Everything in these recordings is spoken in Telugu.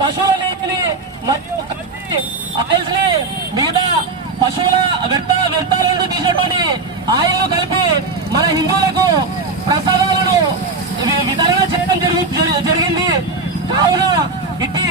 పశువుల నీటిని మరియు ఆయిల్స్ ని మిగతా పశువుల వ్యర్థాల నుండి తీసినటువంటి ఆయిల్ కలిపి మన హిందువులకు ప్రసాదాలను వితరణ చేయడం జరిగింది. కావున ఇట్టి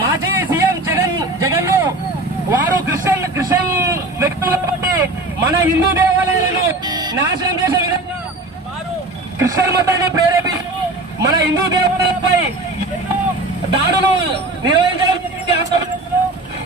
మాజీ సీఎం జగన్ వారు క్రిస్టియన్ వ్యక్తులు కాబట్టి మన హిందూ దేవాలయాలను నాశనం చేసే విధంగా వారు క్రిస్టియన్ మతాన్ని ప్రేరేపిస్తూ మన హిందూ దేవాలయాలపై దాడులు నిర్వహించడం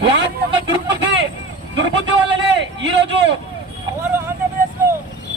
వారి యొక్క దుర్బుద్ధి వల్లనే ఈ రోజు వారు ఆంధ్రప్రదేశ్ లో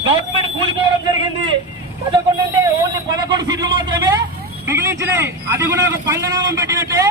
గవర్నమెంట్ కూలిపోవడం జరిగింది. 11 అంటే ఓన్లీ 11 సీట్లు మాత్రమే మిగిలించినాయి. అది కూడా ఒక పంగనామం పెట్టినట్టే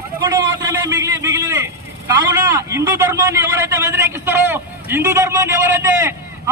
11 మాత్రమే మిగిలినాయి. కావున హిందూ ధర్మాన్ని ఎవరైతే వ్యతిరేకిస్తారో, హిందూ ధర్మాన్ని ఎవరైతే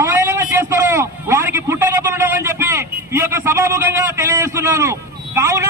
అవహేళన చేస్తారో వారికి పుట్టగతులుండవని చెప్పి ఈ యొక్క సభాముఖంగా తెలియజేస్తున్నాను. కావున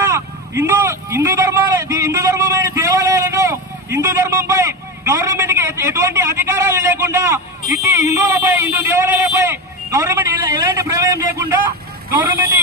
హిందూ ధర్మమైన దేవాలయాలను, హిందూ ధర్మంపై గవర్నమెంట్ కి ఎటువంటి అధికారాలు లేకుండా ఇట్టి హిందువులపై, హిందూ దేవాలయాలపై గవర్నమెంట్ ఎలాంటి ప్రమేయం లేకుండా, గవర్నమెంట్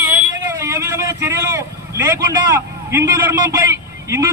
ఏ విధమైన చర్యలు లేకుండా హిందూ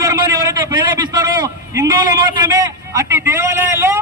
ధర్మాన్ని ఎవరైతే ప్రేరేపిస్తారో హిందువులు మాత్రమే అట్టి దేవాలయాల్లో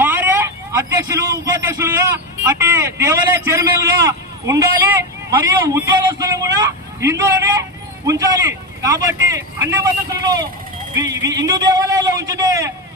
వారే అధ్యక్షులు, ఉపాధ్యక్షులుగా, అట్టి దేవాలయ చైర్మన్ గా ఉండాలి. మరియు ఉద్యోగస్తులను కూడా హిందువులనే ఉంచాలి. కాబట్టి అన్ని మతస్థులను హిందూ దేవాలయాల్లో ఉంచితే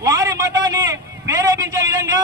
వారి మతాన్ని ప్రేరేపించే విధంగా,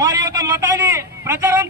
వారి యొక్క మతాన్ని ప్రచారం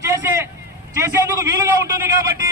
చేసేందుకు వీలుగా ఉంటుంది. కాబట్టి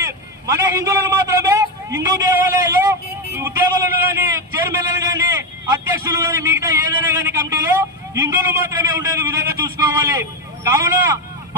మన హిందువులను మాత్రమే హిందూ దేవాలయాల్లో ఉద్యోగులను గాని, చైర్మన్లను గాని, అధ్యక్షులు గాని, మిగతా ఏదైనా గాని కమిటీలో హిందువులు మాత్రమే ఉండే విధంగా చూసుకోవాలి. కావున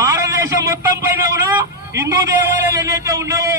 భారతదేశం మొత్తం పైన కూడా హిందూ దేవాలయాలు ఏదైతే ఉన్నావో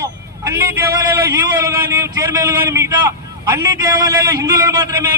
అన్ని దేవాలయాల్లో ఈవోలు గాని, చైర్మన్లు గాని, మిగతా అన్ని దేవాలయాల్లో హిందువులను మాత్రమే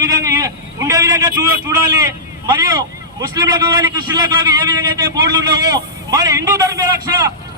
ఉండే విధంగా చూడాలి. మరియు ముస్లింలకు కానీ, క్రిస్టియన్లకు కానీ ఏ విధంగా అయితే బోర్డులు ఉన్నావో మన హిందూ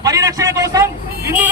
పరిరక్షణ కోసం హిందూ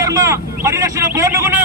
ధర్మ పరిరక్షణ బోర్డు కూడా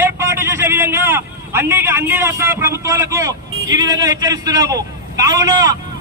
ఏర్పాటు చేసే విధంగా అన్ని రాష్ట్రాల ప్రభుత్వాలకు ఈ విధంగా హెచ్చరిస్తున్నాము. కావున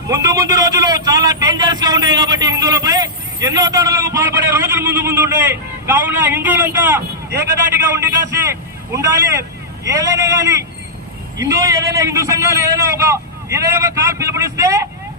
ముందు రోజులు చాలా డేంజరస్ గా ఉన్నాయి. కాబట్టి హిందువులపై ఎన్నో దాడులకు పాల్పడే రోజులు ముందు ఉన్నాయి. కావున హిందువులంతా ఏకదాటిగా ఉండాలి. ఏదైనా గాని హిందూ సంఘాలు ఏదైనా ఒక కాల్ పిలుపునిస్తే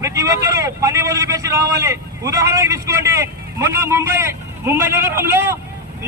ప్రతి ఒక్కరూ పని వదిలిపేసి రావాలి. ఉదాహరణకు తీసుకోండి, మొన్న ముంబై నగరంలో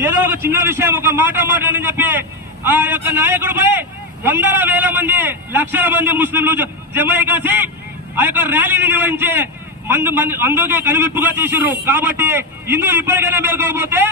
ఏదో ఒక చిన్న విషయం, ఒక మాట అని చెప్పి ఆ యొక్క నాయకుడిపై వందల వేల మంది, లక్షల మంది ముస్లింలు జమైకాసి ఆ యొక్క ర్యాలీని నిర్వహించి అందుకే కనువిప్పుగా చేసిర్రు. కాబట్టి హిందువులు ఇప్పటికైనా మేల్కోకపోతే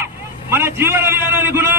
మన జీవన విధానానికి కూడా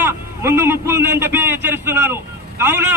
ముప్పు ఉందని చెప్పి హెచ్చరిస్తున్నాను. కావున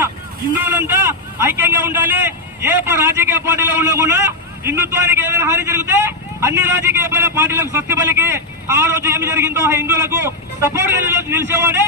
హిందువులంతా ఐక్యంగా ఉండాలి. ఏ రాజకీయ పార్టీలో ఉన్నా కూడా హిందుత్వానికి ఏదైనా హాని జరిగితే అన్ని రాజకీయ పార్టీలకు సత్య పలికి ఆ రోజు ఏమి జరిగిందో హిందువులకు సపోర్ట్ గా నిలిచేవాడే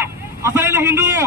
అసలైన హిందువు.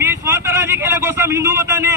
మీ స్వార్థ రాజకీయాల కోసం హిందూ మతాన్ని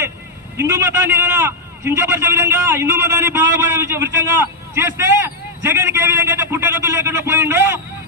కించపరిచే విధంగా, హిందూ మతాన్ని బాగుపడే విధంగా చేస్తే జగన్ కి ఏ విధంగా అయితే పుట్టగతులు లేకుండా పోయిండో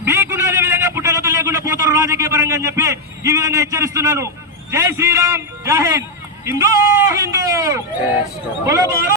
మీకు అదే విధంగా పుట్టగతులు లేకుండా పోతారు రాజకీయ పరంగా అని చెప్పి ఈ విధంగా హెచ్చరిస్తున్నాను. జై శ్రీరామ్, జై హింద్. హిందూ